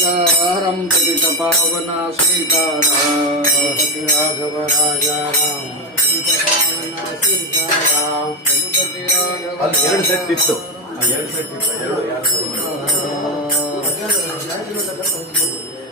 राघवराजारं पतितपावना सीताराम रघुपति राघवराजारं पतितपावना सीताराम रघुपति राघव ಎರಡು ಸೆಟ್ ಇತ್ತು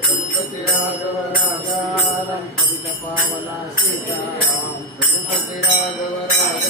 रघुपति राघवराजारं पतितपावना सीताराम रघुपति राघवराजारं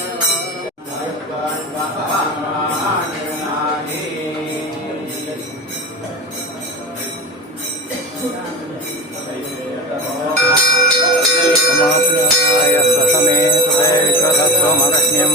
समेतमरण्यं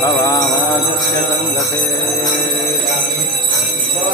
भवामाजस्य सङ्गते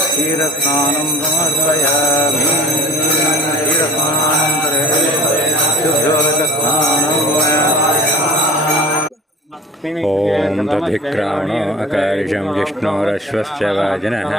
क्षीरस्नानं समर्पयामि क्षीरस्नानन्तरे ॐ दधिक्रावणो अकारिषं जिष्णोरश्वश्च वाजिनः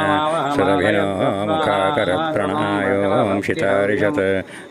सुरभिनो मुखाकरप्रणआयो शितारिषत्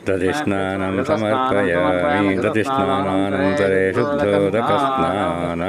दधिस्नानं समर्पयामि दधिस्नानानन्तरे शुद्धोदकस्नानम्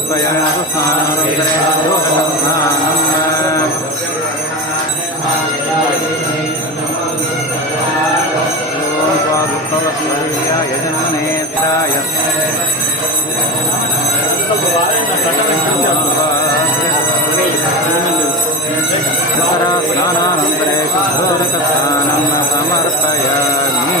स्नानानन्तरे शुद्धोदकस्नानं समर्पयामि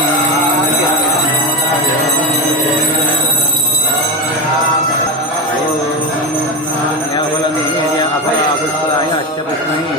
अभयापुष्पायाश्च पुष्पैः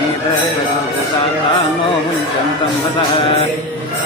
मुञ्चन्तं ततः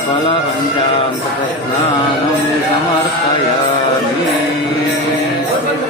फलपञ्चामृतस्नानं समर्पयामि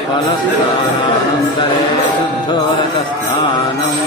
फलस्नानानन्तरे शुद्धोदकस्नानं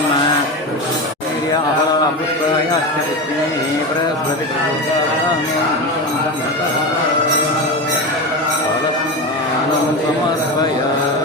अभयापुष्पायाश्च पुष्पैः फलस्नानं समर्पयामि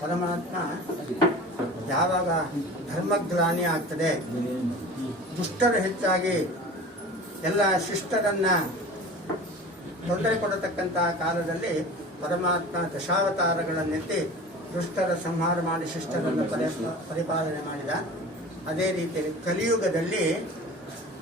ಪರಮಾತ್ಮ ಯಾವಾಗ ಧರ್ಮಗ್ಲಾನಿ ಆಗ್ತದೆ, ದುಷ್ಟರು ಹೆಚ್ಚಾಗಿ ಎಲ್ಲ ಶಿಷ್ಟರನ್ನ ತೊಂದರೆ ಕೊಡತಕ್ಕಂತಹ ಕಾಲದಲ್ಲಿ ಪರಮಾತ್ಮ ದಶಾವತಾರಗಳನ್ನೆತ್ತಿ ದುಷ್ಟರ ಸಂಹಾರ ಮಾಡಿ ಶಿಷ್ಟರನ್ನು ಪರಿಪಾಲನೆ ಮಾಡಿದ. ಅದೇ ರೀತಿಯಲ್ಲಿ ಕಲಿಯುಗದಲ್ಲಿ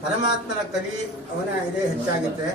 ಪರಮಾತ್ಮನ ಅವನ ಇದೇ ಹೆಚ್ಚಾಗುತ್ತೆ.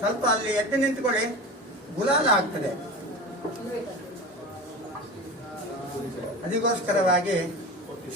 ಸ್ವಲ್ಪ ಅಲ್ಲಿ ಎದ್ದು ನಿಂತುಕೊಳ್ಳಿ, ಗುಲಾಲ ಆಗ್ತದೆ. ಅದಕ್ಕೋಸ್ಕರವಾಗಿ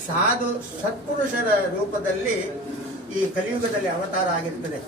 ಸಾಧು ಸತ್ಪುರುಷರ ರೂಪದಲ್ಲಿ ಈ ಕಲಿಯುಗದಲ್ಲಿ ಅವತಾರ ಆಗಿರ್ತದೆ.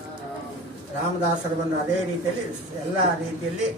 ರಾಮದಾಸರವನ್ನು ಅದೇ ರೀತಿಯಲ್ಲಿ ಎಲ್ಲ ರೀತಿಯಲ್ಲಿ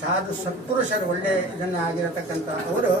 ಸಾಧು ಸತ್ಪುರುಷರು ಒಳ್ಳೆ ಇದನ್ನು ಆಗಿರತಕ್ಕಂಥ ಅವರು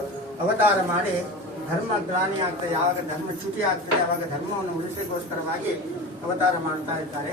ಅವತಾರ ಮಾಡಿ ಧರ್ಮ ಗ್ಲಾನಿ ಆಗ್ತದೆ, ಯಾವಾಗ ಧರ್ಮ ಚ್ಯುತಿ ಆಗ್ತದೆ ಆವಾಗ ಧರ್ಮವನ್ನು ಉಳಿಸಲಿಕ್ಕೋಸ್ಕರವಾಗಿ ಅವತಾರ ಮಾಡ್ತಾ ಇರ್ತಾರೆ.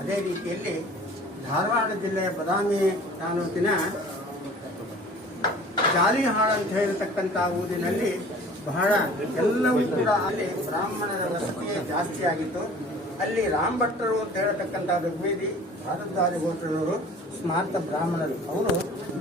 ಅದೇ ರೀತಿಯಲ್ಲಿ ಧಾರವಾಡ ಜಿಲ್ಲೆಯ ಬದಾಮಿ ತಾಲೂಕಿನ ಜಾಲಿಹಾಳ ಅಂತ ಹೇಳಿರ್ತಕ್ಕಂಥ ಊರಿನಲ್ಲಿ ಬಹಳ ಎಲ್ಲವೂ ಕೂಡ ಅಲ್ಲಿ ಬ್ರಾಹ್ಮಣರ ವಸತಿಯೇ ಜಾಸ್ತಿ ಆಗಿತ್ತು. ಅಲ್ಲಿ ರಾಮಭಟ್ರು ಅಂತ ಹೇಳತಕ್ಕಂಥ ಋಗ್ವೇದಿ ಭಾರದ್ವಾಜ ಗೋತ್ರದವರು ಸ್ಮಾರ್ತ ಬ್ರಾಹ್ಮಣರು. ಅವರು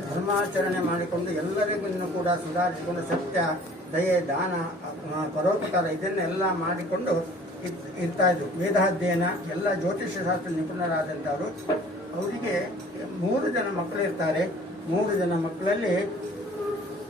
ಧರ್ಮಾಚರಣೆ ಮಾಡಿಕೊಂಡು ಎಲ್ಲರಿಗೂ ಕೂಡ ಸುಧಾರಿಸಿಕೊಂಡು ಸತ್ಯ, ದಯೆ, ದಾನ, ಪರೋಪಕಾರ ಇದನ್ನೆಲ್ಲ ಮಾಡಿಕೊಂಡು ಇರ್ತಾ ಇದ್ರು. ವೇದಾಧ್ಯಯನ ಎಲ್ಲ ಜ್ಯೋತಿಷ್ಯ ಶಾಸ್ತ್ರ ನಿಪುಣರಾದಂಥವರು. ಅವರಿಗೆ 3 ಜನ ಮಕ್ಕಳಿರ್ತಾರೆ. 3 ಜನ ಮಕ್ಕಳಲ್ಲಿ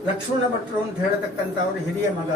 ಲಕ್ಷ್ಮಣ ಭಟ್ರು ಅಂತ ಹೇಳತಕ್ಕಂಥವ್ರು ಹಿರಿಯ ಮಗ.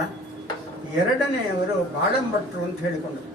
2ನೇಯವರು ಬಾಳಂಭಟ್ರು ಅಂತ ಹೇಳಿಕೊಂಡರು.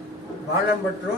ಬಾಳಂಭಟ್ರು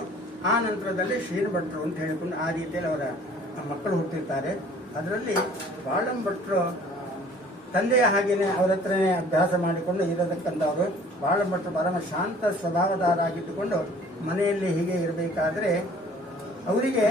ಆ ನಂತರದಲ್ಲಿ ಶ್ರೀನಭಟ್ರು ಅಂತ ಹೇಳಿಕೊಂಡು ಆ ರೀತಿಯಲ್ಲಿ ಅವರ ಮಕ್ಕಳು ಹುಟ್ಟಿರ್ತಾರೆ. ಅದರಲ್ಲಿ ಬಾಳಂಭಟ್ರು ತಂದೆಯ ಹಾಗೆಯೇ ಅವರ ಹತ್ರನೇ ಅಭ್ಯಾಸ ಮಾಡಿಕೊಂಡು ಇರತಕ್ಕಂಥವರು. ಬಾಳಂಭಟ್ರು ಪರಮ ಶಾಂತ ಸ್ವಭಾವದಾರಾಗಿದ್ದುಕೊಂಡು ಮನೆಯಲ್ಲಿ ಹೀಗೆ ಇರಬೇಕಾದ್ರೆ ಅವರಿಗೆ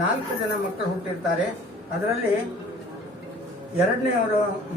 4 ಜನ ಮಕ್ಕಳು ಹುಟ್ಟಿರ್ತಾರೆ. ಅದರಲ್ಲಿ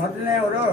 ಮೊದಲನೆಯವರು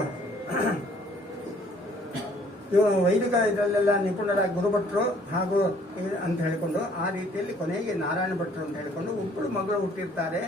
ವೈದಿಕ ಇದರಲ್ಲೆಲ್ಲ ನಿಪುಣರ ಗುರುಭಟ್ರು ಹಾಗೂ ಅಂತ ಹೇಳಿಕೊಂಡು ಆ ರೀತಿಯಲ್ಲಿ ಕೊನೆಗೆ ನಾರಾಯಣ ಭಟ್ರು ಅಂತ ಹೇಳಿಕೊಂಡು ಒಬ್ಬಳು ಮಗಳು ಹುಟ್ಟಿರ್ತಾರೆ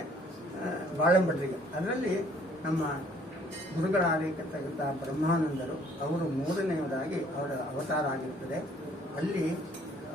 ಬಾಳಂಭಟ್ರಿಗೆ. ಅದರಲ್ಲಿ ನಮ್ಮ ಗುರುಗಳಾಗಿರ್ತಕ್ಕಂಥ ಬ್ರಹ್ಮಾನಂದರು ಅವರು 3ನೇದಾಗಿ ಅವರ ಅವತಾರ ಆಗಿರ್ತದೆ. ಅಲ್ಲಿ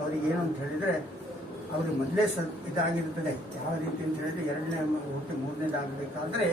ಅವರಿಗೆ ಏನು ಅಂತ ಹೇಳಿದರೆ ಅವ್ರಿಗೆ ಮೊದಲೇ ಇದಾಗಿರ್ತದೆ. ಯಾವ ರೀತಿ ಅಂತ ಹೇಳಿದ್ರೆ 2ನೇ ಹುಟ್ಟಿ 3ನೇದಾಗಬೇಕಾದ್ರೆ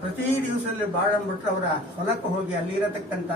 ಪ್ರತಿ ದಿವಸದಲ್ಲಿ ಬಾಳಂಭಟ್ರು ಅವರ ಹೊಲಕ್ಕೆ ಹೋಗಿ ಅಲ್ಲಿರತಕ್ಕಂಥ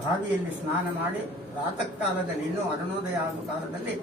ಬಾವಿಯಲ್ಲಿ ಸ್ನಾನ ಮಾಡಿ ಪ್ರಾತಃ ಕಾಲದಲ್ಲಿ ಇನ್ನೂ ಅರುಣೋದಯ ಆಗುವ ಕಾಲದಲ್ಲಿ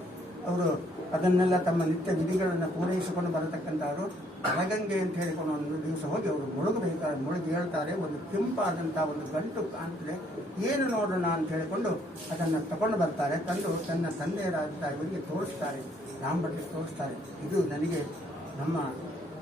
ಅವರು ಅದನ್ನೆಲ್ಲ ತಮ್ಮ ನಿತ್ಯ ವಿಧಿಗಳನ್ನು ಪೂರೈಸಿಕೊಂಡು ಬರತಕ್ಕಂಥವರು ಅಲಗಂಗೆ ಅಂತ ಹೇಳಿಕೊಂಡು ಒಂದು ದಿವಸ ಹೋಗಿ ಅವರು ಮುಳುಗಿ ಹೇಳ್ತಾರೆ. ಒಂದು ಕೆಂಪಾದಂಥ ಒಂದು ಗಂಟು ಕಾಣ್ತದೆ, ಏನು ನೋಡೋಣ ಅಂತ ಹೇಳಿಕೊಂಡು ಅದನ್ನು ತಗೊಂಡು ಬರ್ತಾರೆ. ತಂದು ತನ್ನ ತಂದೆಯರಾದ ಇವರಿಗೆ ತೋರಿಸ್ತಾರೆ, ರಾಮಭಟ್ರಿಗೆ ತೋರಿಸ್ತಾರೆ. ಇದು ನನಗೆ ನಮ್ಮ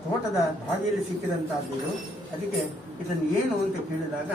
ತೋಟದ ಬಾವಿಯಲ್ಲಿ ಸಿಕ್ಕಿದಂಥದ್ದು. ಅದಕ್ಕೆ ಇದನ್ನು ಏನು ಅಂತ ಕೇಳಿದಾಗ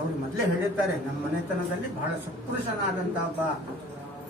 ಅವರು ಮೊದಲೇ ಹೇಳಿರ್ತಾರೆ, ನಮ್ಮ ಮನೆತನದಲ್ಲಿ ಬಹಳ ಸತ್ಪುರುಷನಾದಂಥ ಒಬ್ಬ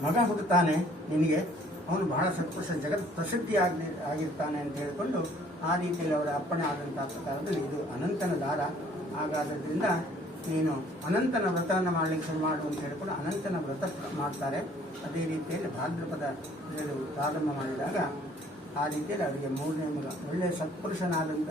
ಮಗ ಹುಡುತಾನೆ ನಿನಗೆ, ಅವನು ಬಹಳ ಸತ್ಪುರುಷ, ಜಗತ್ ಪ್ರಸಿದ್ಧಿ ಆಗಿರ್ತಾನೆ ಅಂತ ಹೇಳಿಕೊಂಡು ಆ ರೀತಿಯಲ್ಲಿ ಅವರ ಅಪ್ಪಣೆ ಆದಂಥ ಪ್ರಕಾರದಲ್ಲಿ ಇದು ಅನಂತನ ದಾರ. ಹಾಗಾದ್ರಿಂದ ನೀನು ಅನಂತನ ವ್ರತವನ್ನು ಮಾಡಲಿಕ್ಕೆ ಶುರು ಮಾಡು ಅಂತ ಹೇಳಿಕೊಂಡು ಅನಂತನ ವ್ರತ ಮಾಡ್ತಾರೆ. ಅದೇ ರೀತಿಯಲ್ಲಿ ಭಾದ್ರಪದ ಪ್ರಾರಂಭ ಮಾಡಿದಾಗ ಆ ರೀತಿಯಲ್ಲಿ ಅವರಿಗೆ 3ನೇ ಮಗ ಒಳ್ಳೆಯ ಸತ್ಪುರುಷನಾದಂಥ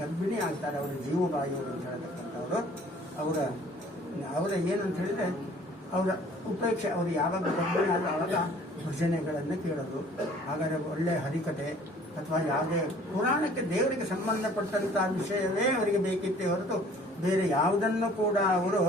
ಗರ್ಭಿಣಿ ಆಗ್ತಾರೆ. ಅವರು ಜೀವಬಾಯಿಯವರು ಅಂತ ಹೇಳ್ತಕ್ಕಂಥವ್ರು. ಅವರ ಏನು ಅಂತ ಹೇಳಿದರೆ ಅವರ ಉಪೇಕ್ಷೆ, ಅವರು ಯಾವಾಗ ಗರ್ಭಿಣಿ ಆದರೂ ಆವಾಗ ಭಜನೆಗಳನ್ನು ಕೇಳೋದು. ಹಾಗಾದರೆ ಒಳ್ಳೆಯ ಹರಿಕತೆ ಅಥವಾ ಯಾವುದೇ ಪುರಾಣಕ್ಕೆ ದೇವರಿಗೆ ಸಂಬಂಧಪಟ್ಟಂಥ ವಿಷಯವೇ ಅವರಿಗೆ ಬೇಕಿತ್ತೇ ಹೊರತು ಬೇರೆ ಯಾವುದನ್ನು ಕೂಡ ಅವರು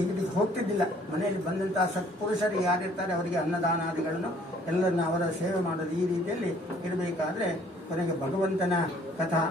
ಈಗ ಹೋಗ್ತಿದ್ದಿಲ್ಲ. ಮನೆಯಲ್ಲಿ ಬಂದಂತಹ ಸತ್ಪುರುಷರು ಯಾರಿರ್ತಾರೆ ಅವರಿಗೆ ಅನ್ನದಾನಾದಿಗಳನ್ನು ಎಲ್ಲರನ್ನ ಅವರ ಸೇವೆ ಮಾಡೋದು ಈ ರೀತಿಯಲ್ಲಿ ಇರಬೇಕಾದ್ರೆ ಕೊನೆಗೆ ಭಗವಂತನ ಕಥಾ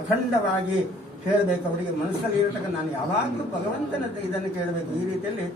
ಅಖಂಡವಾಗಿ ಹೇಳಬೇಕು. ಅವರಿಗೆ ಮನಸ್ಸಲ್ಲಿ ಇರತಕ್ಕ ನಾನು ಯಾವಾಗಲೂ ಭಗವಂತನ ಇದನ್ನು ಕೇಳಬೇಕು. ಈ ರೀತಿಯಲ್ಲಿ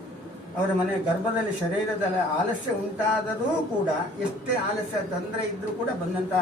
ಅವರ ಮನೆ ಗರ್ಭದಲ್ಲಿ ಶರೀರದ ಆಲಸ್ಯ ಉಂಟಾದರೂ ಕೂಡ ಎಷ್ಟೇ ಆಲಸ್ಯ ತೊಂದರೆ ಇದ್ರೂ ಕೂಡ ಬಂದಂಥ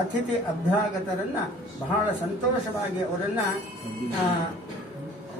ಅತಿಥಿ ಅಭ್ಯಾಗತರನ್ನ ಬಹಳ ಸಂತೋಷವಾಗಿ ಅವರನ್ನ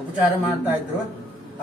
ಉಪಚಾರ ಮಾಡ್ತಾ ಇದ್ರು.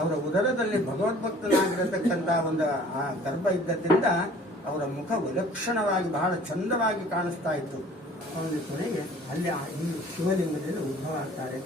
ಅವರ ಉದರದಲ್ಲಿ ಭಗವದ್ಭಕ್ತನಾಗಿರತಕ್ಕಂಥ ಒಂದು ಆ ಗರ್ಭ ಇದ್ದದ್ರಿಂದ ಅವರ ಮುಖ ವಿಲಕ್ಷಣವಾಗಿ ಬಹಳ ಚಂದವಾಗಿ ಕಾಣಿಸ್ತಾ ಇತ್ತು. ಅವನ ಕೊನೆಗೆ ಅಲ್ಲಿ ಈ ಶಿವಲಿಂಗದಲ್ಲಿ ಉದ್ಭವ ಆಗ್ತಾರೆ.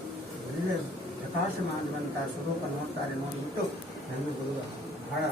ಒಳ್ಳೆ ಪ್ರಕಾಶ ಮಾಡುವಂಥ ಸ್ವರೂಪ ನೋಡ್ತಾರೆ. ನೋಡಿಬಿಟ್ಟು ನನಗೆ ಬಹಳ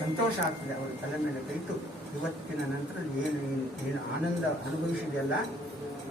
ಸಂತೋಷ ಆಗ್ತದೆ. ಅವರ ತಲೆ ಮೇಲೆ ಕೈಟು ಇವತ್ತಿನ ನಂತರ ಏನು ಆನಂದ ಅನುಭವಿಸಿದೆಯಲ್ಲ,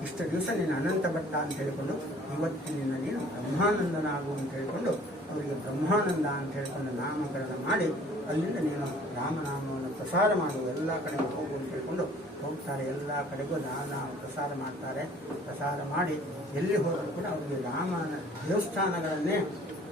ಇಷ್ಟು ದಿವಸ ನೀನು ಅನಂತ ಭಟ್ಟ ಅಂತ ಹೇಳಿಕೊಂಡು ಇವತ್ತಿನ ನೀನು ಬ್ರಹ್ಮಾನಂದನಾಗು ಅಂತ ಹೇಳಿಕೊಂಡು ಅವರಿಗೆ ಬ್ರಹ್ಮಾನಂದ ಅಂತ ಹೇಳಿಕೊಂಡು ನಾಮಕರಣ ಮಾಡಿ ಅಲ್ಲಿಂದ ನೀನು ರಾಮನಾಮವನ್ನು ಪ್ರಸಾರ ಮಾಡು, ಎಲ್ಲ ಕಡೆಗೂ ಹೋಗು ಅಂತ ಹೇಳ್ಕೊಂಡು ಹೋಗ್ತಾರೆ. ಎಲ್ಲ ಕಡೆಗೂ ಪ್ರಸಾರ ಮಾಡ್ತಾರೆ. ಪ್ರಸಾರ ಮಾಡಿ ಎಲ್ಲಿ ಹೋದರೂ ಕೂಡ ಅವರಿಗೆ ರಾಮನ ದೇವಸ್ಥಾನಗಳನ್ನೇ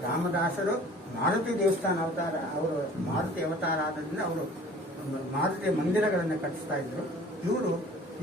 ರಾಮದಾಸರು ಮಾರುತಿ ದೇವಸ್ಥಾನ ಅವತಾರ, ಅವರು ಮಾರುತಿ ಅವತಾರ ಆದ್ರಿಂದ ಅವರು ಮಾರುತಿ ಮಂದಿರಗಳನ್ನು ಕಟ್ಟಿಸ್ತಾ ಇದ್ರು. ಇವರು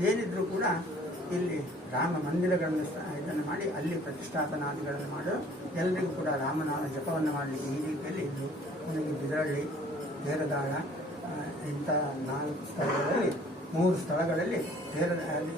ಏನಿದ್ರು ಕೂಡ ಇಲ್ಲಿ ರಾಮ ಮಂದಿರಗಳನ್ನು ಇದನ್ನು ಮಾಡಿ ಅಲ್ಲಿ ಪ್ರತಿಷ್ಠಾಪನಾದಿಗಳನ್ನು ಮಾಡೋ ಎಲ್ಲರಿಗೂ ಕೂಡ ರಾಮನಾಮ ಜಪವನ್ನು ಮಾಡಲಿಕ್ಕೆ ಈ ರೀತಿಯಲ್ಲಿ ಇದ್ದು ನನಗೆ ಬಿದರಳ್ಳಿ, ತೇರದಾಳ ಇಂಥ 4 ಸ್ಥಳಗಳಲ್ಲಿ 3 ಸ್ಥಳಗಳಲ್ಲಿ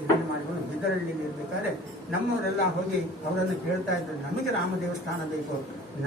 ಇದನ್ನು ಮಾಡಿಕೊಂಡು ಬಿದರಳ್ಳಿಯಲ್ಲಿ ಇರಬೇಕಾದ್ರೆ ನಮ್ಮವರೆಲ್ಲ ಹೋಗಿ ಅವರನ್ನು ಕೇಳ್ತಾ ಇದ್ರು, ನಮಗೆ ರಾಮ ದೇವಸ್ಥಾನ ಬೇಕು,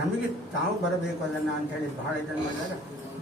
ನಮಗೆ ತಾವು ಬರಬೇಕು ಅದನ್ನು ಅಂಥೇಳಿ ಬಹಳ ಇದನ್ನು ಮಾಡಿದಾಗ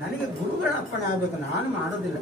ನನಗೆ ಗುರುಗಳ ಅಪ್ಪಣೆ ಆಗಬೇಕು, ನಾನು ಮಾಡೋದಿಲ್ಲ,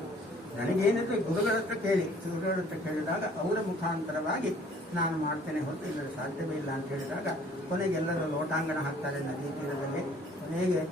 ನನಗೇನಿದ್ರೆ ಗುರುಗಳ ಹತ್ರ ಕೇಳಿದಾಗ ಅವರ ಮುಖಾಂತರವಾಗಿ ನಾನು ಮಾಡ್ತೇನೆ ಹೊರತು ಇಲ್ಲ ಸಾಧ್ಯವೇ ಇಲ್ಲ ಅಂತ ಹೇಳಿದಾಗ ಕೊನೆಗೆ ಎಲ್ಲರೂ ಲೋಟಾಂಗಣ ಹಾಕ್ತಾರೆ ನದಿ ತೀರದಲ್ಲಿ. ಕೊನೆಗೆ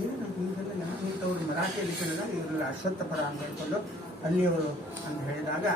ಏನು ಈಗೆಲ್ಲ ಇಂಥವ್ರು ಮರಾಠಿಯಲ್ಲಿ ಕೇಳಿದಾಗ ಇವರೆಲ್ಲ ಅಶ್ವತ್ಥಪರ ಅಂತ ಹೇಳ್ಕೊಂಡು ಅಲ್ಲಿಯವರು ಅಂತ ಹೇಳಿದಾಗ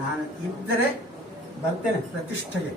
ನಾನು ಇದ್ದರೆ ಬರ್ತೇನೆ ಪ್ರತಿಷ್ಠೆಗೆ,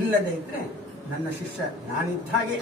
ಇಲ್ಲದೇ ಇದ್ದರೆ ನನ್ನ ಶಿಷ್ಯ ನಾನಿದ್ದ ಹಾಗೆ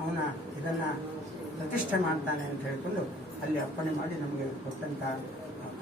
ಅವನ ಇದನ್ನು ಪ್ರತಿಷ್ಠೆ ಮಾಡ್ತಾನೆ ಅಂತ ಹೇಳಿಕೊಂಡು ಅಲ್ಲಿ ಅಪ್ಪಣೆ ಮಾಡಿ ನಮಗೆ ಕೊಟ್ಟಂಥ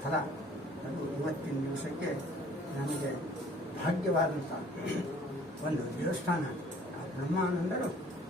ಫಲ ಅದು ಇವತ್ತಿನ ದಿವಸಕ್ಕೆ ನಮಗೆ ಭಾಗ್ಯವಾದಂಥ ಒಂದು ದೇವಸ್ಥಾನ. ಬ್ರಹ್ಮಾನಂದರು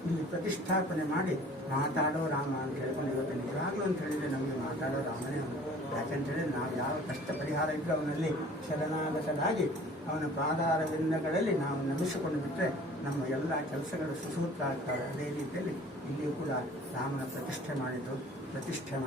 ಇಲ್ಲಿ ಪ್ರತಿಷ್ಠಾಪನೆ ಮಾಡಿ ಮಾತಾಡೋ ರಾಮ ಅಂತ ಹೇಳ್ಕೊಂಡು ಇವತ್ತು ನಿಜವಾಗ್ಲೂ ಅಂತ ಹೇಳಿದರೆ ನಮಗೆ ಮಾತಾಡೋ ರಾಮನೇ ಅವನು. ಯಾಕೆಂತೇಳಿದ್ರೆ ನಾವು ಯಾವ ಕಷ್ಟ ಪರಿಹಾರ ಇದ್ದರೂ ಅವನಲ್ಲಿ ಶರಣಾಗತರಾಗಿ ಅವನ ಪಾದಾರವಿಂದಗಳಲ್ಲಿ ನಾವು ನಮಿಸಿಕೊಂಡು ಬಿಟ್ಟರೆ ನಮ್ಮ ಎಲ್ಲ ಕೆಲಸಗಳು ಸುಸೂತ್ರ ಆಗ್ತವೆ. ಅದೇ ರೀತಿಯಲ್ಲಿ ಇಲ್ಲಿಯೂ ಕೂಡ ರಾಮನ ಪ್ರತಿಷ್ಠೆ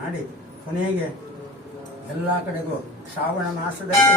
ಮಾಡಿ ಕೊನೆಗೆ ಎಲ್ಲ ಕಡೆಗೂ ಶ್ರಾವಣ ಮಾಸದಲ್ಲಿ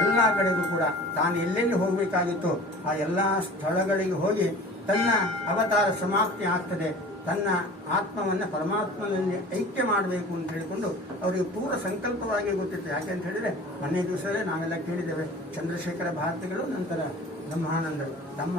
ಎಲ್ಲ ಕಡೆಗೂ ಕೂಡ ತಾನು ಎಲ್ಲೆಲ್ಲಿ ಹೋಗಬೇಕಾಗಿತ್ತು ಆ ಎಲ್ಲ ಸ್ಥಳಗಳಿಗೆ ಹೋಗಿ ತನ್ನ ಅವತಾರ ಸಮಾಪ್ತಿ ಆಗ್ತದೆ. ತನ್ನ ಆತ್ಮವನ್ನು ಪರಮಾತ್ಮನಲ್ಲಿ ಐಕ್ಯ ಮಾಡಬೇಕು ಅಂತ ಹೇಳಿಕೊಂಡು ಅವರಿಗೆ ಪೂರ್ವ ಸಂಕಲ್ಪವಾಗಿ ಗೊತ್ತಿತ್ತು. ಯಾಕೆ ಅಂತ ಹೇಳಿದರೆ ಮೊನ್ನೆ ದಿವಸವೇ ನಾವೆಲ್ಲ ಕೇಳಿದ್ದೇವೆ, ಚಂದ್ರಶೇಖರ ಭಾರತಿಗಳು ನಂತರ ಬ್ರಹ್ಮಾನಂದರು ತಮ್ಮ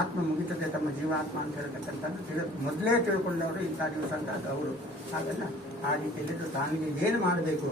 ಆತ್ಮ ಮುಗಿತದೆ, ತಮ್ಮ ಜೀವಾತ್ಮ ಅಂತ ಹೇಳ್ತಕ್ಕಂಥದ್ದು ಮೊದಲೇ ತಿಳ್ಕೊಂಡವರು ಇಂಥ ದಿವಸ ಅಂತ ಅದು ಅವರು. ಹಾಗೆಲ್ಲ ಆ ರೀತಿಯಲ್ಲಿದ್ದು ತಾನಿಗೆ ಏನು ಮಾಡಬೇಕು,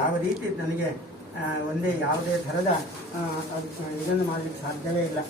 ಯಾವ ರೀತಿ ನನಗೆ ಒಂದೇ ಯಾವುದೇ ಥರದ ಇದನ್ನು ಮಾಡಲಿಕ್ಕೆ ಸಾಧ್ಯವೇ ಇಲ್ಲ.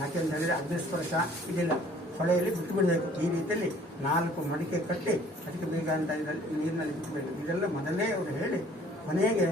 ಯಾಕೆಂತ ಹೇಳಿದರೆ ಅಗ್ನಿಸ್ಪರ್ಶ ಇದಿಲ್ಲ, ಹೊಳೆಯಲ್ಲಿ ಬಿಟ್ಟು ಬಿಡಬೇಕು. ಈ ರೀತಿಯಲ್ಲಿ 4 ಮಡಿಕೆ ಕಟ್ಟಿ ಅದಕ್ಕೆ ಬೇಕಾದಂಥ ಇದರಲ್ಲಿ ನೀರಿನಲ್ಲಿ ಬಿಟ್ಟಬೇಕು. ಇದೆಲ್ಲ ಮೊದಲೇ ಅವರು ಹೇಳಿ ಕೊನೆಗೆ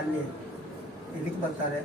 ಅಲ್ಲಿ ಇದಕ್ಕೆ ಬರ್ತಾರೆ,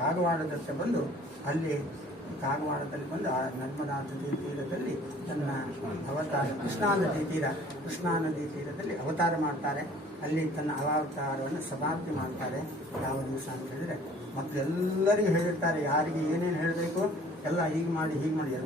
ಕಾಗವಾಡದತ್ತ ಬಂದು ಅಲ್ಲಿ ಕಾಗವಾಡದಲ್ಲಿ ಬಂದು ಆ ನರ್ಮದಾ ನದಿ ತೀರದಲ್ಲಿ ತನ್ನ ಅವತಾರ ಕೃಷ್ಣಾ ನದಿ ತೀರದಲ್ಲಿ ಅವತಾರ ಮಾಡ್ತಾರೆ. ಅಲ್ಲಿ ತನ್ನ ಅವತಾರವನ್ನು ಸಮಾಪ್ತಿ ಮಾಡ್ತಾರೆ. ಯಾವ ದಿವಸ ಅಂತ ಹೇಳಿದರೆ ಮೊದಲೆಲ್ಲರಿಗೂ ಹೇಳಿರ್ತಾರೆ ಯಾರಿಗೆ ಏನೇನು ಹೇಳಬೇಕು ಎಲ್ಲ ಹೀಗೆ ಮಾಡಿ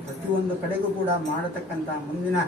ಪ್ರತಿಯೊಂದು ಕಡೆಗೂ ಕೂಡ ಮಾಡತಕ್ಕಂಥ ಮುಂದಿನ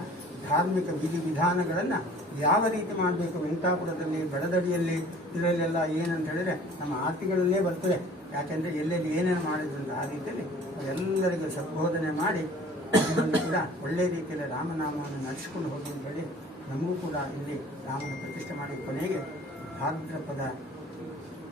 ಧಾರ್ಮಿಕ ವಿಧಿವಿಧಾನಗಳನ್ನು ಯಾವ ರೀತಿ ಮಾಡಬೇಕು. ವೆಂಕಟಾಪುರದಲ್ಲಿ ಬೆಳದಡಿಯಲ್ಲಿ ಇದರಲ್ಲೆಲ್ಲ ಏನಂತ ಹೇಳಿದರೆ ನಮ್ಮ ಆರ್ತಿಗಳಲ್ಲೇ ಬರ್ತದೆ. ಯಾಕೆಂದರೆ ಎಲ್ಲೆಲ್ಲಿ ಏನೇನು ಮಾಡಿದ್ರಿಂದ ಆ ರೀತಿಯಲ್ಲಿ ಎಲ್ಲರಿಗೂ ಸಂಬೋಧನೆ ಮಾಡಿ ಇದನ್ನು ಕೂಡ ಒಳ್ಳೆಯ ರೀತಿಯಲ್ಲಿ ರಾಮನಾಮವನ್ನು ನಡೆಸಿಕೊಂಡು ಹೋಗಿ ಅಂತ ಹೇಳಿ ನಮಗೂ ಕೂಡ ಇಲ್ಲಿ ರಾಮನ ಪ್ರತಿಷ್ಠೆ ಮಾಡಿ ಕೊನೆಗೆ ಭಾದ್ರಪದ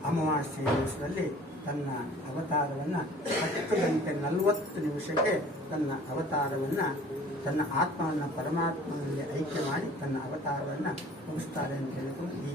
ಅಮಾವಾಸ್ಯೆ ದಿವಸದಲ್ಲಿ ತನ್ನ ಅವತಾರವನ್ನು 10:40 ತನ್ನ ಅವತಾರವನ್ನು ತನ್ನ ಆತ್ಮವನ್ನು ಪರಮಾತ್ಮನಲ್ಲಿ ಐಕ್ಯ ಮಾಡಿ ತನ್ನ ಅವತಾರವನ್ನು ಮುಗಿಸ್ತಾರೆ ಅಂತ ಹೇಳಿಕೊಂಡು ಈ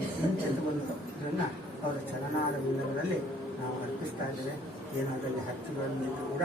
ಇದನ್ನು ಅವರ ಚಲನಾರವಿಂದಗಳಲ್ಲಿ ನಾವು ಅರ್ಪಿಸ್ತಾ ಇದ್ದೇವೆ. ಏನಾದಲ್ಲಿ ಹಚ್ಚುಗಳಿಂದ ಕೂಡ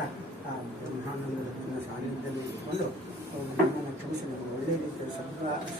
ಆ ಬ್ರಹ್ಮಾನಂದನ ಸಾನ್ನಿಧ್ಯದಲ್ಲಿ ಇಟ್ಕೊಂಡು ನಮ್ಮನ್ನು ಕ್ಷಮಿಸಬೇಕು, ಒಳ್ಳೆಯ ರೀತಿಯ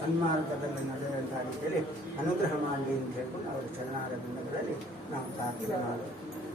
ಸನ್ಮಾರ್ಗದಲ್ಲಿ ನಡೆಯುವಂಥ ರೀತಿಯಲ್ಲಿ ಅನುಗ್ರಹ ಮಾಡಲಿ ಅಂತ ಹೇಳ್ಕೊಂಡು ಅವರ ಚಲನಾರವಿಂದಗಳಲ್ಲಿ ನಾವು ಪ್ರಾರ್ಥನೆ ಮಾಡೋದು.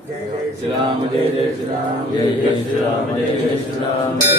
ಜಯ ಜಯ ಶ್ರೀರಾಮ, ಜಯ ಜಯ ಶ್ರೀರಾಮ, ಜಯ ಜಯ ಶ್ರೀರಾಮ, ಜಯ ಜಯ ಶ್ರೀರಾಮ, ಜಯ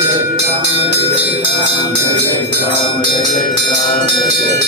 ಜಯ ಶ್ರೀರಾಮ, ಜಯ ಜಯ ಶ್ರೀರಾಮ, ಜಯ ಜಯ ಶ್ರೀರಾಮ, ಜಯ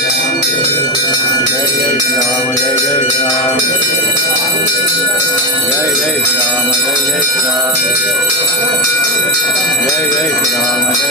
ಜಯ ಶ್ರೀರಾಮ, ಜಯ ಜಯ ಶ್ರೀರಾಮ, ಜಯ ಜಯ ಶ್ರೀರಾಮ, ಜಯ ಜಯ ಶ್ರೀರಾಮ, ಜಯ ಜಯ ಶ್ರೀರಾಮ, ಜಯ ಜಯ ಶ್ರೀರಾಮ, ಜಯ ಜಯ ಶ್ರೀರಾಮ, ಜಯ ಜಯ ಶ್ರೀರಾಮ, ಜಯ ಜಯ ಶ್ರೀರಾಮ, ಜಯ ಜಯ ಶ್ರೀರಾಮ, ಜಯ ಜಯ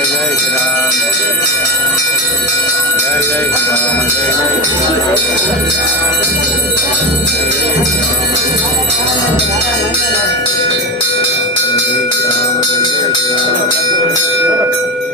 ಶ್ರೀರಾಮ, ಜಯ ಜಯ ಶ್ರೀರಾಮ.